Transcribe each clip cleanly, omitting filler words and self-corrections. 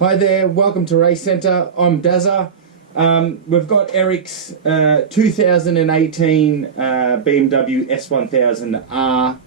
Hi there, welcome to Race Centre. I'm Dazza. We've got Eric's 2018 BMW S1000R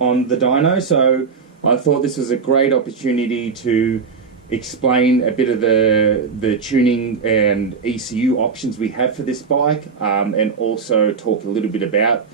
on the dyno, so I thought this was a great opportunity to explain a bit of the tuning and ECU options we have for this bike, and also talk a little bit about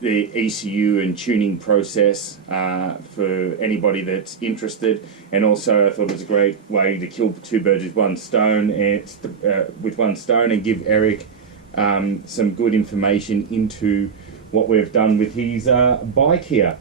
the ECU and tuning process for anybody that's interested. And also I thought it was a great way to kill two birds with one stone and give Eric some good information into what we've done with his bike here.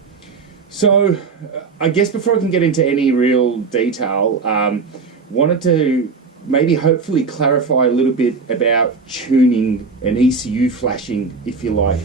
So I guess before I can get into any real detail, wanted to maybe hopefully clarify a little bit about tuning and ECU flashing, if you like.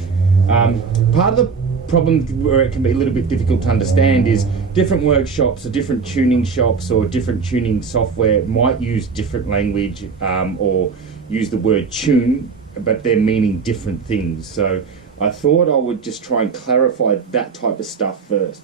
Part of the problem where it can be a little bit difficult to understand is different workshops or different tuning shops or different tuning software might use different language or use the word tune, but they're meaning different things. So I thought I would just try and clarify that type of stuff first.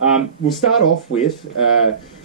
We'll start off with,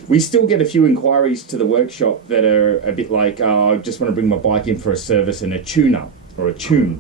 we still get a few inquiries to the workshop that are a bit like, oh, I just want to bring my bike in for a service and a tune-up or a tune.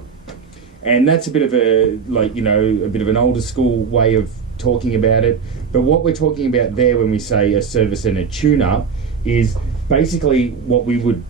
And that's a bit of a, like, you know, a bit of an older school way of talking about it. But what we're talking about there when we say a service and a tune-up is basically what we would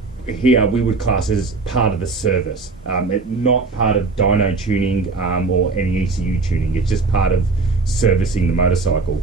class as part of the service, not part of dyno tuning or any ECU tuning. It's just part of servicing the motorcycle.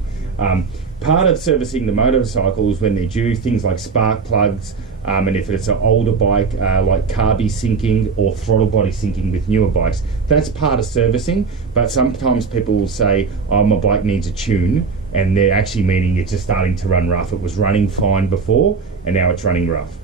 Part of servicing the motorcycle is when they do things like spark plugs, and if it's an older bike like carby syncing or throttle body syncing with newer bikes, that's part of servicing. But sometimes people will say, oh, my bike needs a tune, and they're actually meaning it's just starting to run rough. It was running fine before and now it's running rough.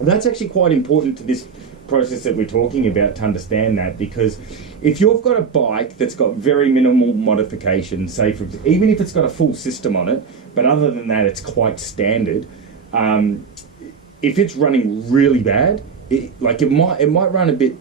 That's actually quite important to this process that we're talking about, to understand that, because if you've got a bike that's got very minimal modifications, say even if it's got a full system on it, but other than that it's quite standard, if it's running really bad, it might run a bit,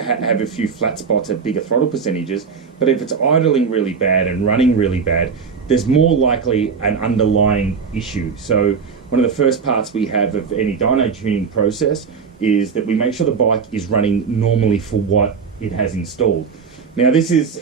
have a few flat spots at bigger throttle percentages, but if it's idling really bad and running really bad, there's more likely an underlying issue. So one of the first parts we have of any dyno tuning process is that we make sure the bike is running normally for what it has installed. Now this is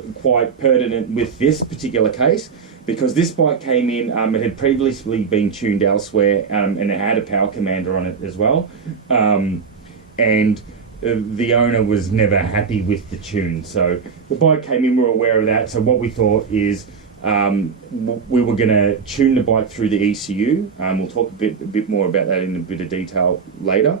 quite pertinent with this particular case, because this bike came in, it had previously been tuned elsewhere, and it had a power commander on it as well, and the owner was never happy with the tune. So the bike came in, we were aware of that, so what we thought is we were going to tune the bike through the ECU. We'll talk a bit more about that in a bit of detail later.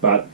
But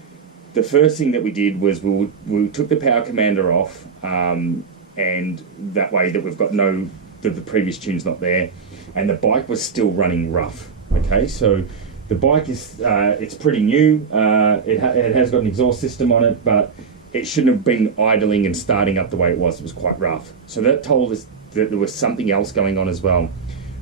the first thing that we did was we took the power commander off, and that way that we've got the previous tune's not there, and the bike was still running rough. Okay, so the bike is it's pretty new. It has got an exhaust system on it, but it shouldn't have been idling and starting up the way it was. It was quite rough. So that told us that there was something else going on as well.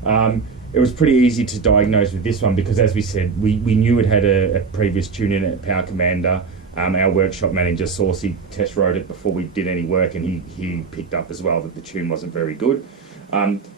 It was pretty easy to diagnose with this one because, as we said, we knew it had a previous tune in it, power commander. Our workshop manager, Saucy, test rode it before we did any work, and he picked up as well that the tune wasn't very good.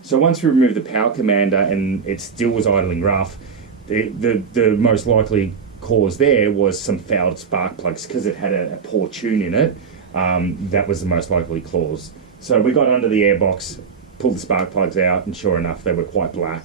So once we removed the power commander and it still was idling rough, the most likely cause there was some fouled spark plugs, because it had a poor tune in it. That was the most likely cause. So we got under the airbox, pulled the spark plugs out, and sure enough, they were quite black.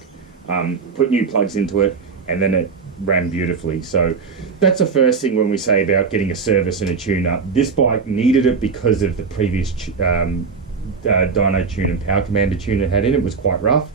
Put new plugs into it, and then it ran beautifully. So that's the first thing when we say about getting a service and a tune-up. This bike needed it because of the previous dyno tune and power commander tune it had in it. It was quite rough.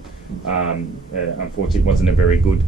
Unfortunately, it wasn't a very good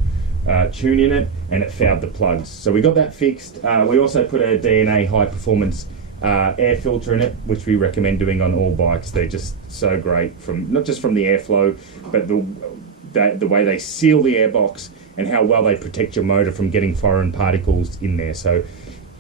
tune in it, and it fouled the plugs. So we got that fixed. We also put a DNA high performance air filter in it, which we recommend doing on all bikes. They're just so great, from not just from the airflow, but the way they seal the airbox and how well they protect your motor from getting foreign particles in there. So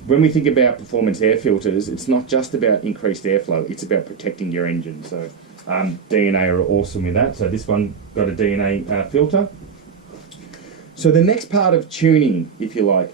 when we think about performance air filters, it's not just about increased airflow, it's about protecting your engine. So DNA are awesome with that. So this one got a DNA filter. So the next part of tuning, if you like,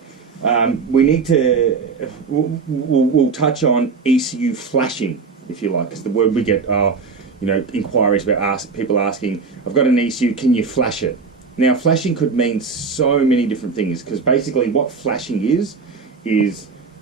we need to, we'll touch on ECU flashing, if you like, because the word we get are, inquiries about people asking, I've got an ECU, can you flash it? Now, flashing could mean so many different things, because basically what flashing is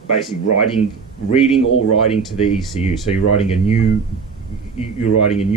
basically reading or writing to the ECU. So you're writing a new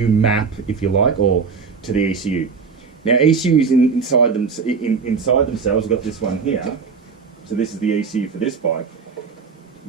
map, if you like, or to the ECU. Now, ECUs inside themselves, we've got this one here. So this is the ECU for this bike.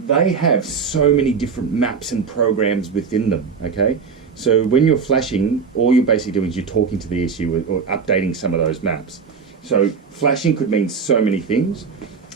They have so many different maps and programs within them, okay? So when you're flashing, all you're basically doing is you're talking to the ECU or updating some of those maps. So flashing could mean so many things.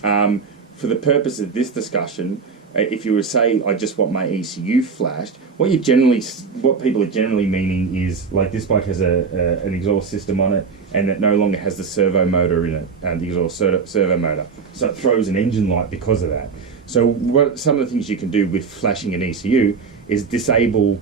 For the purpose of this discussion, if you were to say, I just want my ECU flashed, what people are generally meaning is, like, this bike has an exhaust system on it, and it no longer has the servo motor in it, the exhaust servo motor. So it throws an engine light because of that. So some of the things you can do with flashing an ECU is disable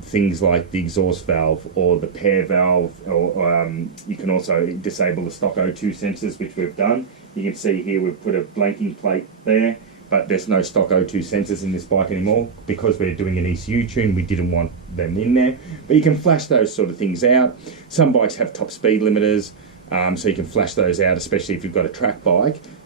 things like the exhaust valve or the pair valve, or you can also disable the stock O2 sensors, which we've done. You can see here we've put a blanking plate there, but there's no stock O2 sensors in this bike anymore. Because we're doing an ECU tune, we didn't want them in there. But you can flash those sort of things out. Some bikes have top speed limiters, so you can flash those out, especially if you've got a track bike.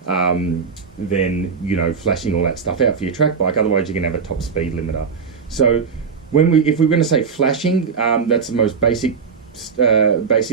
Then, you know, flashing all that stuff out for your track bike, otherwise you're going to have a top speed limiter. So if we're going to say flashing, that's the most basic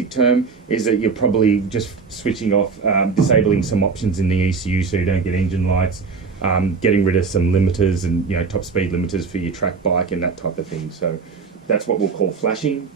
term, is that you're probably just switching off, disabling some options in the ECU so you don't get engine lights, getting rid of some limiters and, you know, top speed limiters for your track bike and that type of thing. So that's what we'll call flashing.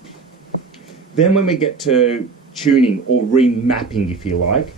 Then when we get to tuning or remapping, if you like,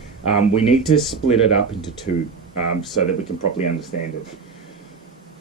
we need to split it up into two so that we can properly understand it.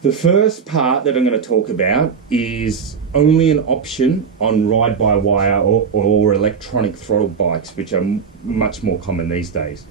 The first part that I'm going to talk about is only an option on ride-by-wire or electronic throttle bikes, which are much more common these days.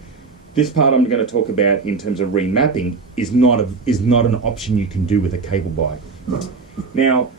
This part I'm going to talk about in terms of remapping is not an option you can do with a cable bike. Now,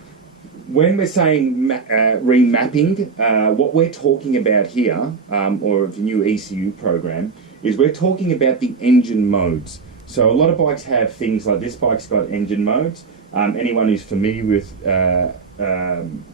when we're saying remapping, what we're talking about here, or the new ECU program, is we're talking about the engine modes. So a lot of bikes have things like this bike's got engine modes. Anyone who's familiar with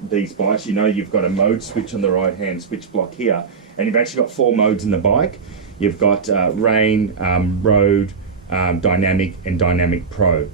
these bikes, you know you've got a mode switch on the right-hand switch block here, and you've actually got 4 modes in the bike. You've got rain, road, dynamic, and dynamic pro.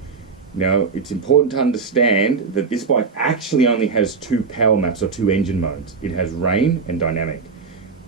Now, it's important to understand that this bike actually only has 2 power maps or 2 engine modes. It has rain and dynamic.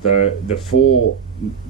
The 4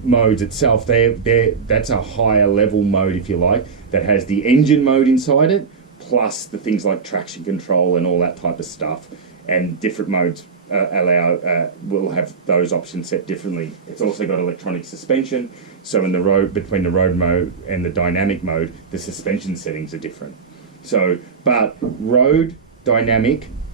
modes itself, that's a higher level mode, if you like, that has the engine mode inside it, plus the things like traction control and all that type of stuff. And different modes will have those options set differently. It's also got electronic suspension, so in the road, between the road mode and the dynamic mode, the suspension settings are different. So, but road, dynamic,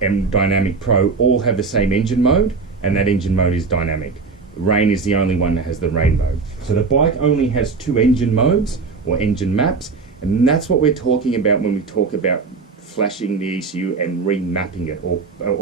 and dynamic pro all have the same engine mode, and that engine mode is dynamic. Rain is the only one that has the rain mode. So the bike only has 2 engine modes or engine maps, and that's what we're talking about when we talk about flashing the ECU and remapping it, or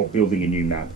building a new map.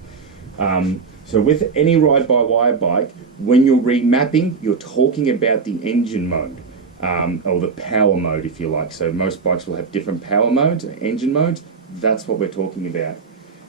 So with any ride-by-wire bike, when you're remapping, you're talking about the engine mode, or the power mode, if you like. So most bikes will have different power modes, engine modes. That's what we're talking about.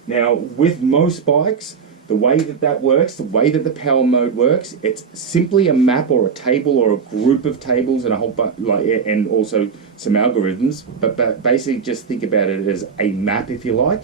Now, with most bikes, the way that works, the way that the power mode works, it's simply a map or a table or a group of tables and a whole and also some algorithms. But basically, just think about it as a map, if you like,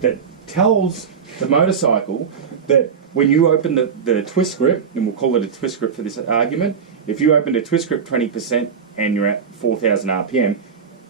that tells the motorcycle that when you open the twist grip, and we'll call it a twist grip for this argument, if you open a twist grip 20% and you're at 4,000 RPM,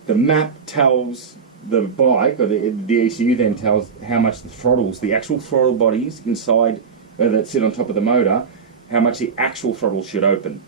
the map tells the bike, or the ECU then tells how much the throttles, the actual throttle bodies inside that sit on top of the motor, how much the actual throttle should open.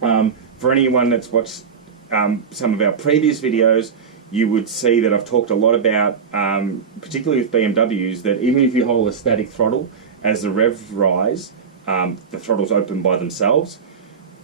For anyone that's watched some of our previous videos, you would see that I've talked a lot about, particularly with BMWs, that even if you hold a static throttle, as the revs rise, the throttles open by themselves.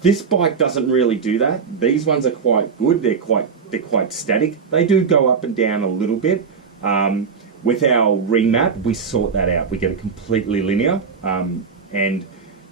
This bike doesn't really do that. These ones are quite good. They're quite static. They do go up and down a little bit. With our remap, we sort that out. We get it completely linear. And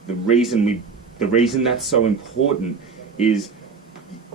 the reason that's so important is,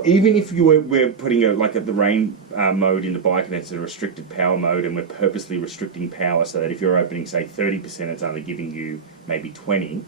even if we're putting the rain mode in the bike and it's a restricted power mode, and we're purposely restricting power so that if you're opening, say, 30%, it's only giving you maybe 20.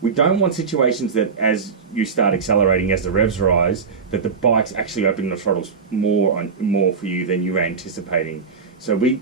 We don't want situations that as you start accelerating, as the revs rise, that the bike's actually opening the throttles more for you than you were anticipating. So we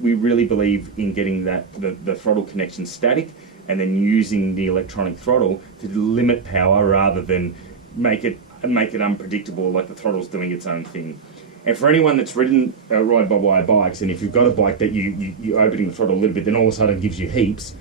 really believe in getting the throttle connection static and then using the electronic throttle to limit power rather than make it unpredictable, like the throttle's doing its own thing. And for anyone that's ridden ride-by-wire bikes, and if you've got a bike that you're opening the throttle a little bit, then all of a sudden it gives you heaps,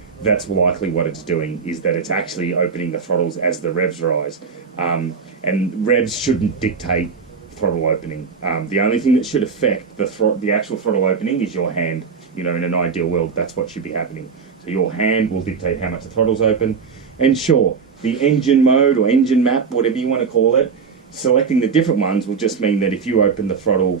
that's likely what it's doing, is that it's actually opening the throttles as the revs rise. And revs shouldn't dictate throttle opening. The only thing that should affect the actual throttle opening is your hand. In an ideal world, that's what should be happening. So your hand will dictate how much the throttle's open. And sure, the engine mode or engine map, whatever you want to call it, selecting the different ones will just mean that if you open the throttle,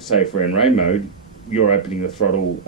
say if we're in rain mode, you're opening the throttle,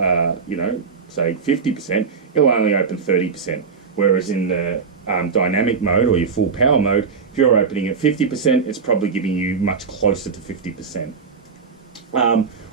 say 50%, it'll only open 30%. Whereas in the dynamic mode or your full power mode, if you're opening at 50%, it's probably giving you much closer to 50%.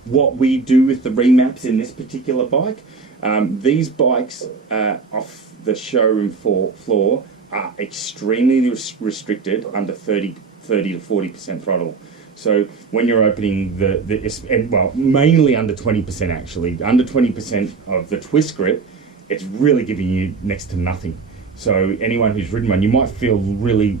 What we do with the remaps in this particular bike, these bikes off the showroom floor are extremely restricted under 30 to 40% throttle. So when you're opening mainly under 20% actually, under 20% of the twist grip, it's really giving you next to nothing. So anyone who's ridden one, you might feel really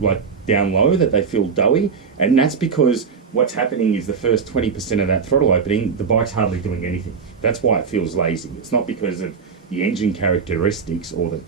like down low, that they feel doughy, and that's because what's happening is the first 20% of that throttle opening, the bike's hardly doing anything. That's why it feels lazy. It's not because of the engine characteristics or the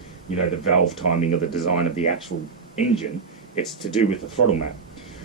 valve timing or the design of the actual engine. It's to do with the throttle map.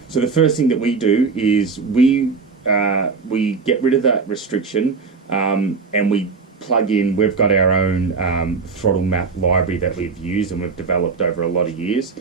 So the first thing that we do is we get rid of that restriction and we plug in. We've got our own throttle map library that we've used and we've developed over a lot of years.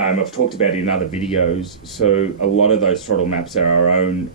I've talked about it in other videos. So a lot of those throttle maps are our own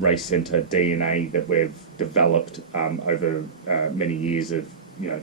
race centre DNA that we've developed over many years of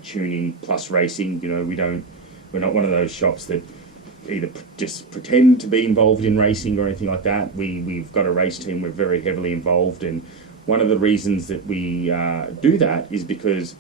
tuning plus racing. We're not one of those shops that either just pretend to be involved in racing or anything like that. We've got a race team. We're very heavily involved, and one of the reasons that we do that is because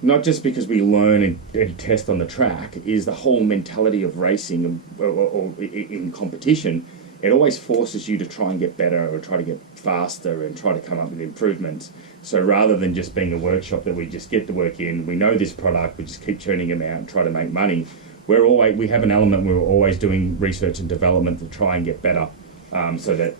not just because we learn and test on the track, is the whole mentality of racing or in competition. It always forces you to try and get better or try to get faster and try to come up with improvements. So rather than just being a workshop that we just get the work in, we know this product, we just keep churning them out and try to make money. We have an element where we're always doing research and development to try and get better, so that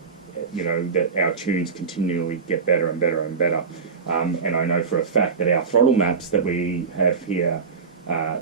that our tunes continually get better and better and better. And I know for a fact that our throttle maps that we have here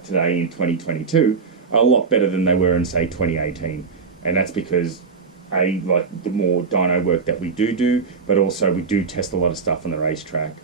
today in 2022 are a lot better than they were in, say, 2018. And that's because like the more dyno work that we do, but also we do test a lot of stuff on the racetrack.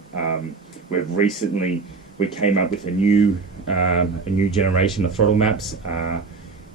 We came up with a new generation of throttle maps,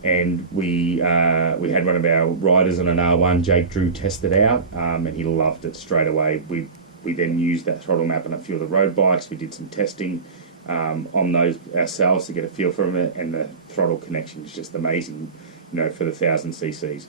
and we had one of our riders on an R1, Jake Drew, test it out, and he loved it straight away. We then used that throttle map on a few of the road bikes. We did some testing on those ourselves to get a feel for it, and the throttle connection is just amazing. For the 1000 cc's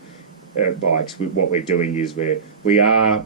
bikes, what we're doing is we are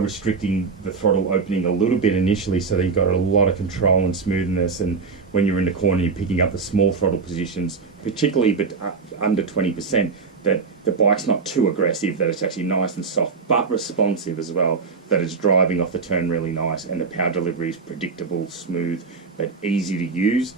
restricting the throttle opening a little bit initially, so that you've got a lot of control and smoothness, and when you're in the corner you're picking up the small throttle positions, particularly but under 20%, that the bike's not too aggressive, that it's actually nice and soft but responsive as well, that it's driving off the turn really nice, and the power delivery is predictable, smooth but easy to use,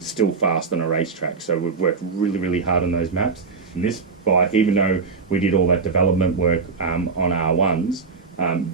still fast on a racetrack. So we've worked really, really hard on those maps. And this bike, even though we did all that development work on R1s,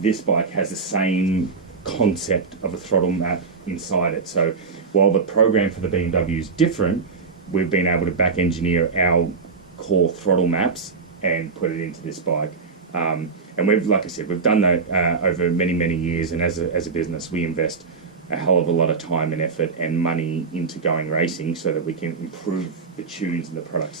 this bike has the same concept of a throttle map inside it. So while the program for the BMW is different, we've been able to back engineer our core throttle maps and put it into this bike. And like I said, we've done that over many, many years. And as a business, we invest a hell of a lot of time and effort and money into going racing so that we can improve the tunes and the products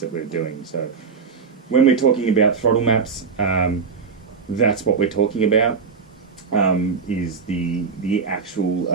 that we're doing. So when we're talking about throttle maps, that's what we're talking about, is the actual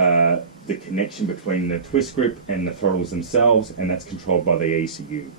the connection between the twist grip and the throttles themselves, and that's controlled by the ECU.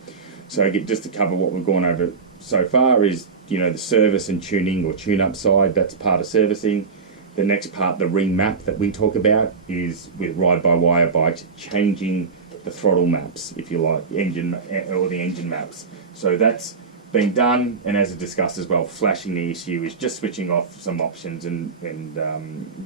So just to cover what we've gone over so far is the service and tuning or tune-up side, that's part of servicing. The next part, the remap that we talk about, is with ride-by-wire bikes, changing the throttle maps, if you like, the engine maps. So that's been done, and as I discussed as well, flashing the ECU is just switching off some options and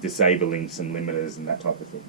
disabling some limiters and that type of thing.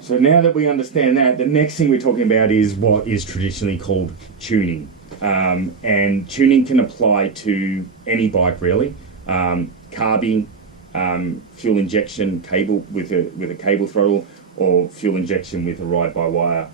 So now that we understand that, the next thing we're talking about is what is traditionally called tuning. And tuning can apply to any bike really. Carbing, fuel injection cable with a cable throttle, or fuel injection with a ride-by-wire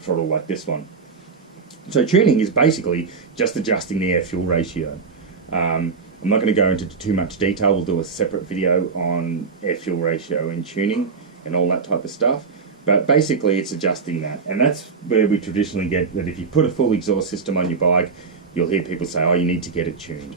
throttle like this one. So tuning is basically just adjusting the air-fuel ratio. I'm not going to go into too much detail. We'll do a separate video on air-fuel ratio and tuning and all that type of stuff. But basically it's adjusting that. And that's where we traditionally get that if you put a full exhaust system on your bike, you'll hear people say, oh, you need to get it tuned.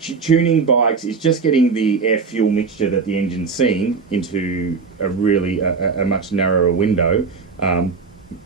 Tuning bikes is just getting the air-fuel mixture that the engine's seeing into a really a much narrower window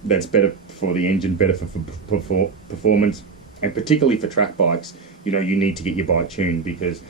that's better for the engine, better for performance, and particularly for track bikes. You know, you need to get your bike tuned because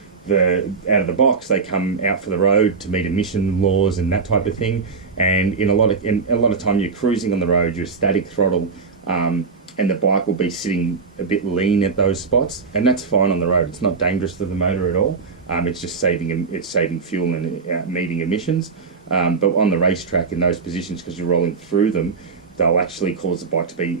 out of the box they come out for the road to meet emission laws and that type of thing. And in a lot of time you're cruising on the road, you're static throttle, and the bike will be sitting a bit lean at those spots, and that's fine on the road. It's not dangerous to the motor at all. It's just saving fuel and meeting emissions. But on the racetrack in those positions, because you're rolling through them, they'll actually cause the bike to be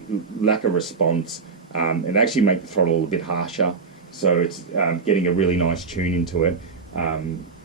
lack of response and actually make the throttle a bit harsher. So it's getting a really nice tune into it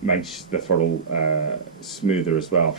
makes the throttle smoother as well.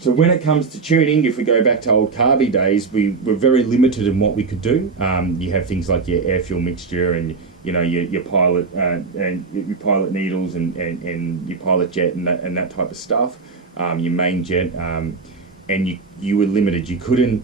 So when it comes to tuning, if we go back to old carby days, we were very limited in what we could do. You have things like your air-fuel mixture and your pilot and your pilot needles and your pilot jet and that type of stuff. Your main jet, and you were limited. You couldn't.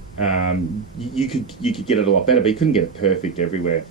You could get it a lot better, but you couldn't get it perfect everywhere.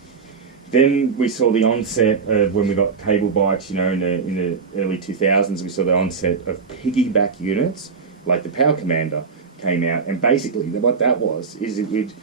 Then we saw the onset of when we got cable bikes. In the early 2000s, we saw the onset of piggyback units. Like the Power Commander came out, and basically what that was is it would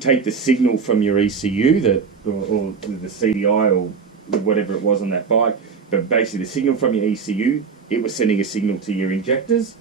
take the signal from your ECU or the CDI or whatever it was on that bike, but basically the signal from your ECU, it was sending a signal to your injectors,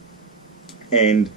and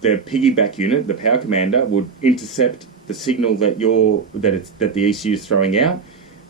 the piggyback unit, the Power Commander, would intercept the signal that the ECU is throwing out.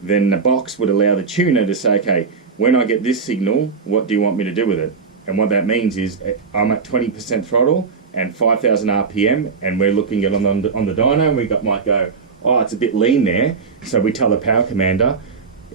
Then the box would allow the tuner to say, okay, when I get this signal, what do you want me to do with it? And what that means is I'm at 20% throttle and 5,000 RPM, and we're looking at on the dyno, and we might go, oh, it's a bit lean there. So we tell the Power Commander,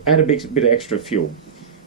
add a bit of extra fuel.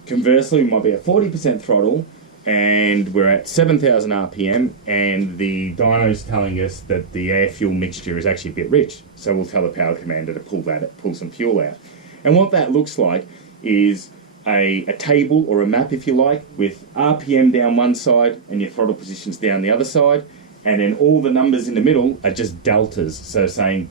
Conversely, we might be at 40% throttle and we're at 7,000 RPM, and the dyno's telling us that the air-fuel mixture is actually a bit rich. So we'll tell the Power Commander to pull some fuel out. And what that looks like is a table or a map, if you like, with RPM down one side and your throttle positions down the other side, and then all the numbers in the middle are just deltas, so saying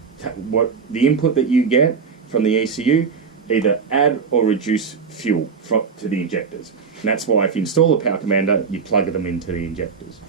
what the input that you get from the ECU, either add or reduce fuel to the injectors. And that's why if you install a Power Commander, you plug them into the injectors.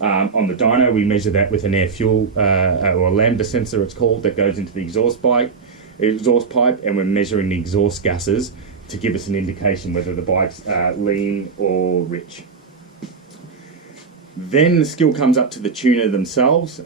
On the dyno, we measure that with an air fuel or a lambda sensor, it's called, that goes into the exhaust pipe, and we're measuring the exhaust gases to give us an indication whether the bike's lean or rich. Then the skill comes up to the tuner themselves.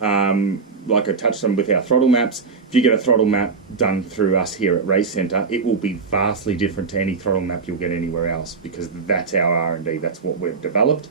Like I touched on with our throttle maps, if you get a throttle map done through us here at Race Centre, it will be vastly different to any throttle map you'll get anywhere else, because that's our R&D, that's what we've developed.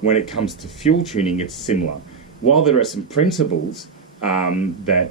When it comes to fuel tuning, it's similar. While there are some principles that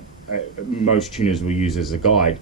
most tuners will use as a guide,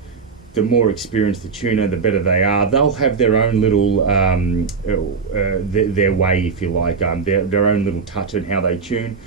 the more experienced the tuner, the better they are. They'll have their own little, their way, if you like, their own little touch on how they tune.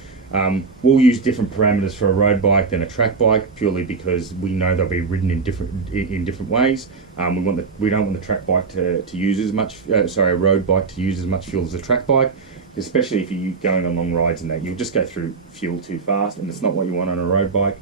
We'll use different parameters for a road bike than a track bike, purely because we know they'll be ridden in different ways. We don't want the track bike to use as much, a road bike to use as much fuel as a track bike, especially if you're going on long rides and that. You'll just go through fuel too fast, and it's not what you want on a road bike.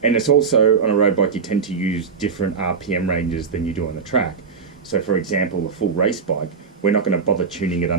And it's also, on a road bike, you tend to use different RPM ranges than you do on the track. So, for example, a full race bike, we're not going to bother tuning it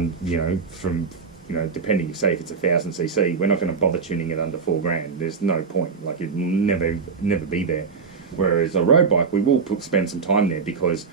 depending, say if it's 1,000cc, we're not going to bother tuning it under $4,000. There's no point. Like, it'll never be there. Whereas a road bike, we will spend some time there, because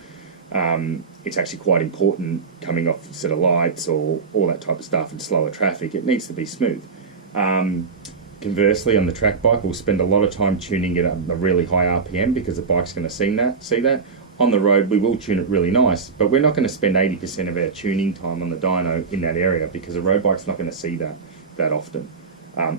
it's actually quite important coming off a set of lights or all that type of stuff and slower traffic. It needs to be smooth. Conversely, on the track bike, we'll spend a lot of time tuning it at a really high RPM because the bike's going to see that. On the road, we will tune it really nice, but we're not going to spend 80% of our tuning time on the dyno in that area because a road bike's not going to see that often.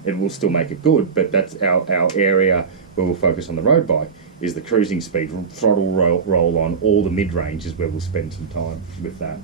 It will still make it good, but that's our area where we'll focus on the road bike, is the cruising speed, throttle roll on, all the mid-range is where we'll spend some time with that.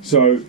So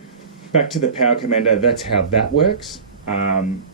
back to the Power Commander, that's how that works. And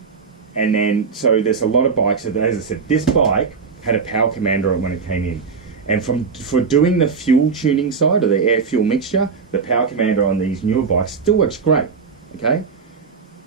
then, so there's a lot of bikes, as I said, this bike had a Power Commander when it came in. And for doing the fuel tuning side, or the air-fuel mixture, the Power Commander on these newer bikes still works great, okay?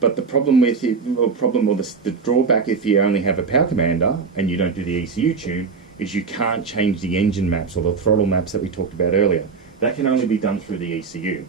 But the problem with it, the drawback if you only have a Power Commander and you don't do the ECU tune, is you can't change the engine maps or the throttle maps that we talked about earlier. That can only be done through the ECU.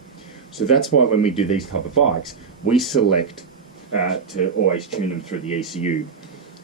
So that's why when we do these type of bikes, we select to always tune them through the ECU.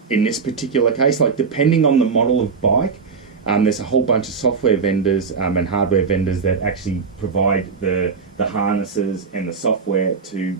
In this particular case, like depending on the model of bike, there's a whole bunch of software vendors and hardware vendors that actually provide the harnesses and the software to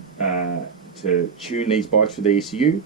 tune these bikes for the ECU.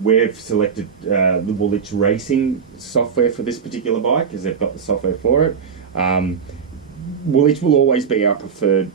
We've selected the Woolwich Racing software for this particular bike because they've got the software for it. Woolwich will always be our preferred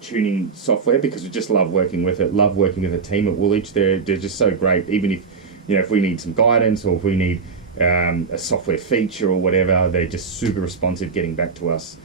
tuning software because we just love working with it, love working with a team at Woolwich. They're just so great. Even if we need some guidance or if we need a software feature or whatever, they're just super responsive getting back to us,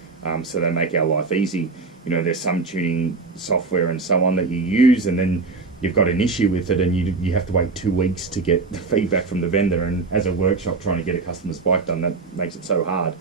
so they make our life easy. There's some tuning software and so on that you use and then you've got an issue with it and you have to wait 2 weeks to get the feedback from the vendor, and as a workshop trying to get a customer's bike done, that makes it so hard.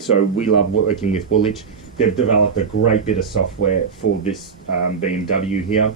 So we love working with Woolwich. They've developed a great bit of software for this BMW here.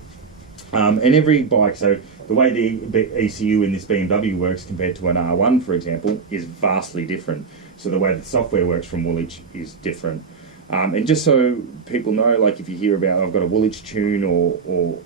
And every bike, so the way the ECU in this BMW works compared to an R1, for example, is vastly different. So the way the software works from Woolwich is different. And just so people know, like if you hear about, I've got a Woolwich tune or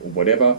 whatever,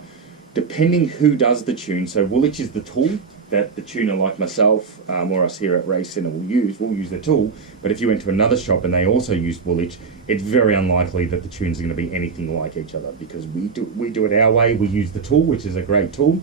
depending who does the tune, so Woolwich is the tool that the tuner like myself or us here at Race Centre we'll use the tool, but if you went to another shop and they also used Woolwich, it's very unlikely that the tunes are going to be anything like each other because we do it our way. We use the tool, which is a great tool,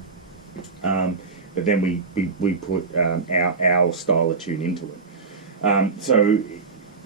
but then we put our style of tune into it. So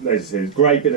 as I said, great bit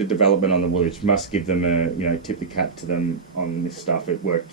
of development on the Woolwich. Must give them a tip the cap to them on this stuff. It worked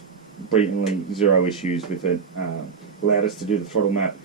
brilliantly, zero issues with it. Allowed us to do the throttle map.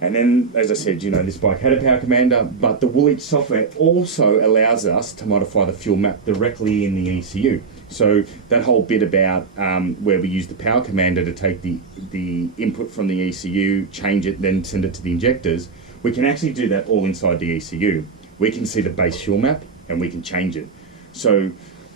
And then, as I said, this bike had a Power Commander, but the Woolwich software also allows us to modify the fuel map directly in the ECU. So that whole bit about where we use the Power Commander to take the input from the ECU, change it, then send it to the injectors, we can actually do that all inside the ECU. We can see the base fuel map and we can change it. So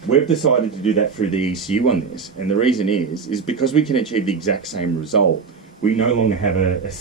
we've decided to do that through the ECU on this, and the reason is because we can achieve the exact same result. We no longer have a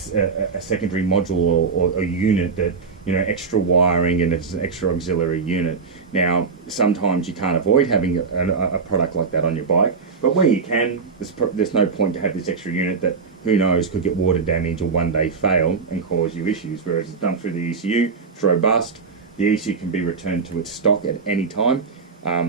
secondary module or a unit that, extra wiring and it's an extra auxiliary unit. Now, sometimes you can't avoid having a product like that on your bike, but where you can, there's no point to have this extra unit that, who knows, could get water damage or one day fail and cause you issues, whereas it's done through the ECU, it's robust, the ECU can be returned to its stock at any time,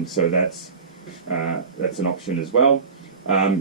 so that's an option as well.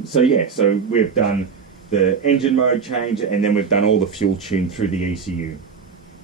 So we've done the engine mode change, and then we've done all the fuel tune through the ECU.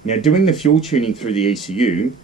Now, doing the fuel tuning through the ECU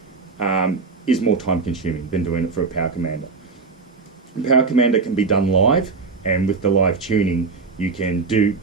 is more time consuming than doing it for a Power Commander. Power Commander can be done live, and with the live tuning, you can do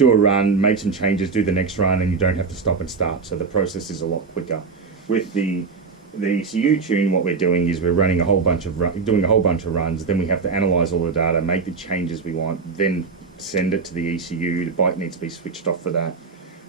a run, make some changes, do the next run, and you don't have to stop and start, so the process is a lot quicker. With the ECU tune, what we're doing is we're running doing a whole bunch of runs, then we have to analyse all the data, make the changes we want, then send it to the ECU. The bike needs to be switched off for that.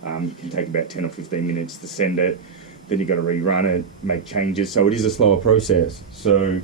It can take about 10 or 15 minutes to send it. Then you've got to rerun it, make changes. So it is a slower process. So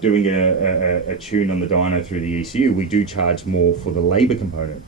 doing a tune on the dyno through the ECU, we do charge more for the labour component.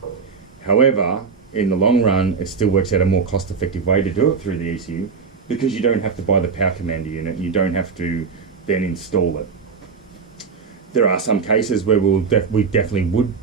However, in the long run, it still works out a more cost-effective way to do it through the ECU because you don't have to buy the Power Commander unit and you don't have to then install it. There are some cases where we definitely would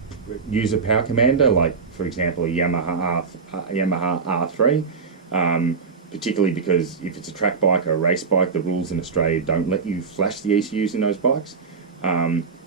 use a Power Commander, like for example a Yamaha R3, particularly because if it's a track bike or a race bike, the rules in Australia don't let you flash the ECUs in those bikes.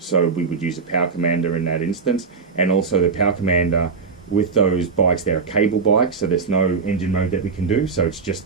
so we would use a power commander in that instance. And also the power commander with those bikes, they're a cable bike, so there's no engine mode that we can do. So it's just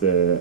the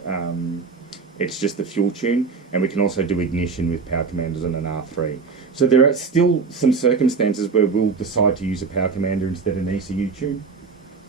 fuel tune, and we can also do ignition with power commanders on an R3. So there are still some circumstances where we'll decide to use a power commander instead of an ECU tune.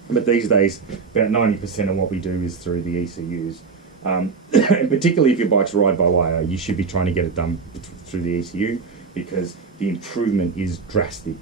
But these days, about 90% of what we do is through the ECUs. And particularly if your bike's ride-by-wire, you should be trying to get it done through the ECU, because the improvement is drastic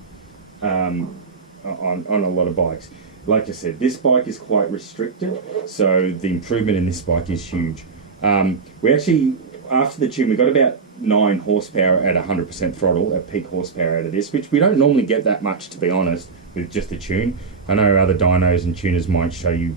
on a lot of bikes. Like I said, this bike is quite restricted, so the improvement in this bike is huge. We actually, after the tune, we got about 9 horsepower at 100% throttle, at peak horsepower out of this, which we don't normally get that much, to be honest, with just the tune. I know other dynos and tuners might show you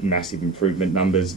massive improvement numbers.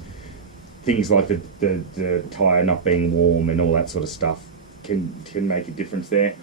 Things like the tyre not being warm and all that sort of stuff can make a difference there.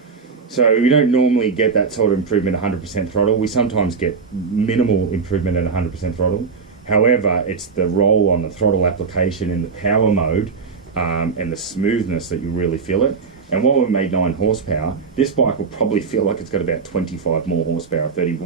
So we don't normally get that sort of improvement at 100% throttle. We sometimes get minimal improvement at 100% throttle. However, it's the roll on the throttle application in the power mode and the smoothness that you really feel it. And while we made 9 horsepower, this bike will probably feel like it's got about 25 more horsepower, 30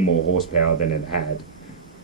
more horsepower than it had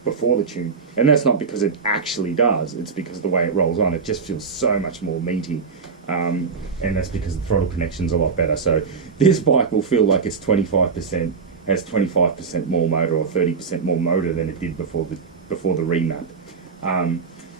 before the tune. And that's not because it actually does, it's because of the way it rolls on. It just feels so much more meaty. And that's because the throttle connection's a lot better. So this bike will feel like it's 25%, has 25% more motor or 30% more motor than it did before the remap.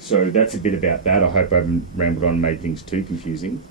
So that's a bit about that. I hope I haven't rambled on and made things too confusing.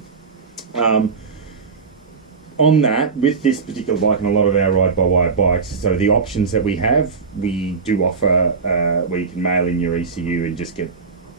On that, with this particular bike and a lot of our ride-by-wire bikes, so the options that we have, we do offer where you can mail in your ECU and just get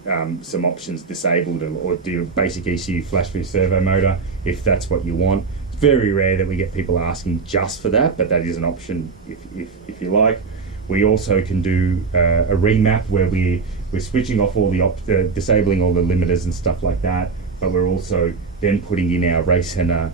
some options disabled, or do a basic ECU flash for your servo motor if that's what you want. It's very rare that we get people asking just for that, but that is an option if you like. We also can do a remap where we're switching off all the disabling all the limiters and stuff like that, but we're also then putting in our race center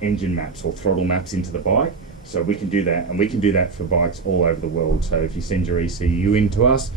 engine maps or throttle maps into the bike. So we can do that, and we can do that for bikes all over the world. So if you send your ECU in to us,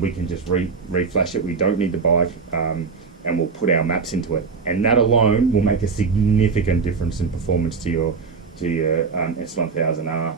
we can just reflash it. We don't need the bike, and we'll put our maps into it. And that alone will make a significant difference in performance to your S1000R.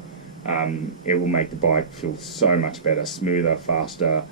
It will make the bike feel so much better, smoother, faster,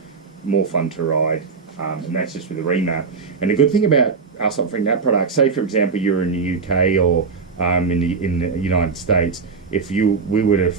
more fun to ride, and that's just with the remap. And the good thing about us offering that product, say for example you're in the UK or in the United States, if we were to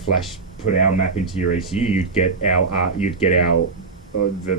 put our map into your ECU, you'd get the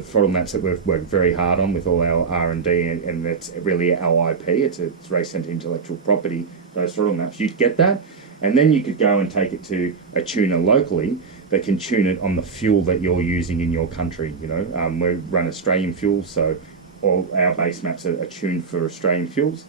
throttle maps that we've worked very hard on with all our R&D, and that's really our IP. It's Race Centre intellectual property. Those throttle maps, you'd get that. And then you could go and take it to a tuner locally that can tune it on the fuel that you're using in your country. We run Australian fuel, so all our base maps are tuned for Australian fuels.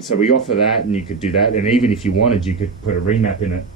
So we offer that, and you could do that. And even if you wanted, you could put a remap in it,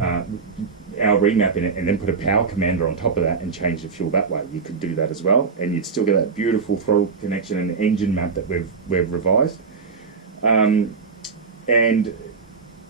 our remap in it, and then put a power commander on top of that and change the fuel that way. You could do that as well, and you'd still get that beautiful throttle connection and engine map that we've revised.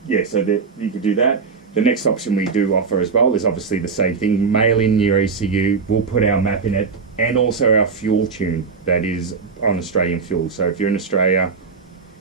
Yeah, so that you could do that. The next option we do offer as well is obviously the same thing. Mail in your ECU, we'll put our map in it, and also our fuel tune that is on Australian fuel. So if you're in Australia,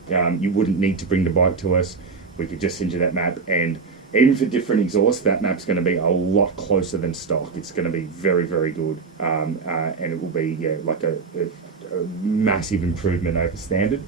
you wouldn't need to bring the bike to us. We could just send you that map, and even for different exhausts, that map's going to be a lot closer than stock. It's going to be very, very good, and it will be like a massive improvement over standard.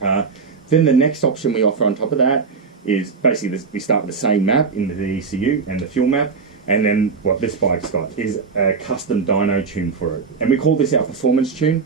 Then the next option we offer on top of that is basically we start with the same map in the ECU and the fuel map, and then what this bike's got is a custom dyno tune for it, and we call this our performance tune.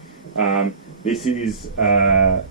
This is where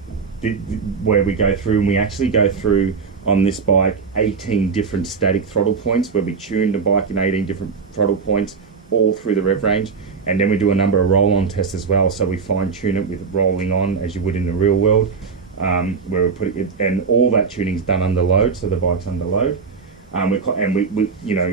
we go through, and we actually go through on this bike 18 different static throttle points, where we tune the bike in 18 different throttle points all through the rev range, and then we do a number of roll-on tests as well, so we fine-tune it with rolling on as you would in the real world. Where we put it, and all that tuning's done under load, so the bike's under load.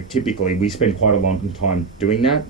Typically we spend quite a long time doing that.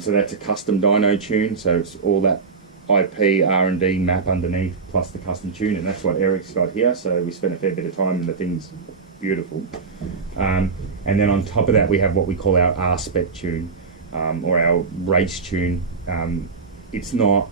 So that's a custom dyno tune, so it's all that IP, R&D map underneath, plus the custom tune, and that's what Eric's got here, so we spent a fair bit of time, and the thing's beautiful. And then on top of that, we have what we call our R-Spec tune, or our race tune. It's not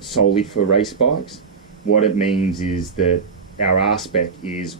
solely for race bikes. What it means is that our R-Spec is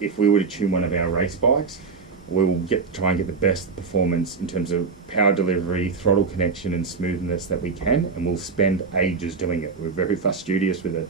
if we were to tune one of our race bikes, we will try and get the best performance in terms of power delivery, throttle connection and smoothness that we can, and we'll spend ages doing it. We're very fastidious with it.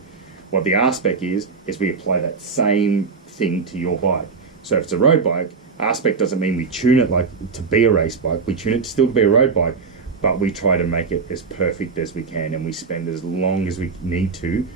What the R-Spec is we apply that same thing to your bike. So if it's a road bike, R-Spec doesn't mean we tune it like to be a race bike. We tune it still to be a road bike, but we try to make it as perfect as we can, and we spend as long as we need to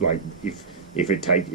like, if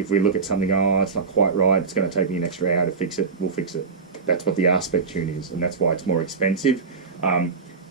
we look at something, oh, it's not quite right, it's going to take me an extra hour to fix it, we'll fix it. That's what the R-Spec tune is, and that's why it's more expensive.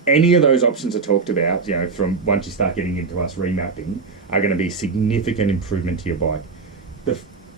Any of those options I talked about, you know, from once you start getting into us remapping, are going to be significant improvement to your bike.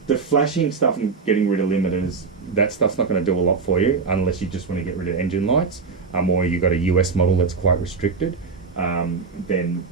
The flashing stuff and getting rid of limiters, that stuff's not going to do a lot for you unless you just want to get rid of engine lights, or you've got a US model that's quite restricted. Then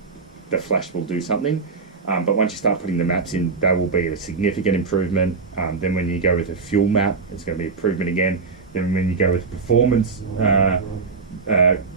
the flash will do something. But once you start putting the maps in, that will be a significant improvement. Then when you go with a fuel map, it's going to be improvement again. Then when you go with the performance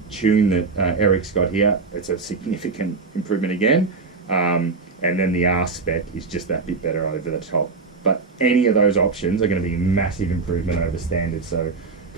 tune that Eric's got here, it's a significant improvement again. And then the R-Spec is just that bit better over the top. But any of those options are going to be massive improvement over standard. So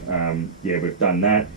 yeah, we've done that.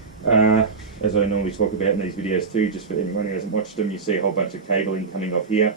As I normally talk about in these videos too, just for anyone who hasn't watched them, you see a whole bunch of cabling coming off here.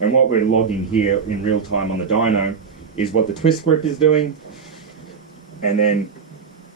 And what we're logging here in real time on the dyno is what the twist grip is doing, and then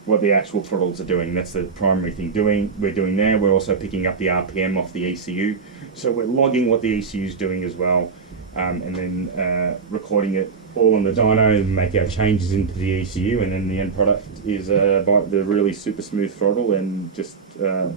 what the actual throttles are doing. That's the primary thing we're doing there. We're also picking up the RPM off the ECU. So we're logging what the ECU is doing as well, and then recording it all on the dyno and make our changes into the ECU, and then the end product is the really super smooth throttle and just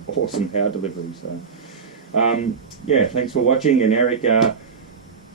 awesome power delivery. So yeah, thanks for watching, and Eric,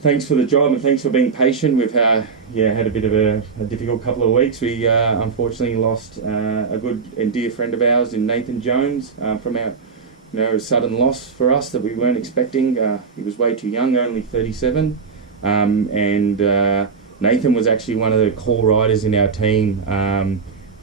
thanks for the job and thanks for being patient. We've had a bit of a difficult couple of weeks. We unfortunately lost a good and dear friend of ours in Nathan Jones from our sudden loss for us that we weren't expecting. He was way too young, only 37, and Nathan was actually one of the core riders in our team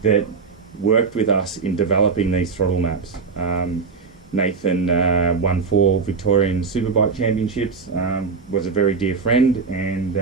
that worked with us in developing these throttle maps. Nathan won 4 Victorian Superbike Championships, was a very dear friend, and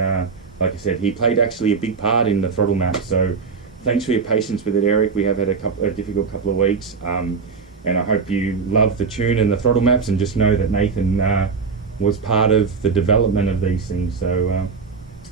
like I said, he played actually a big part in the throttle map. So thanks for your patience with it, Eric. We have had a difficult couple of weeks, and I hope you love the tune and the throttle maps, and just know that Nathan was part of the development of these things. So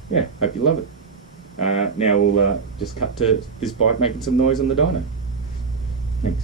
yeah, hope you love it. Now we'll just cut to this bike making some noise on the dyno. Thanks.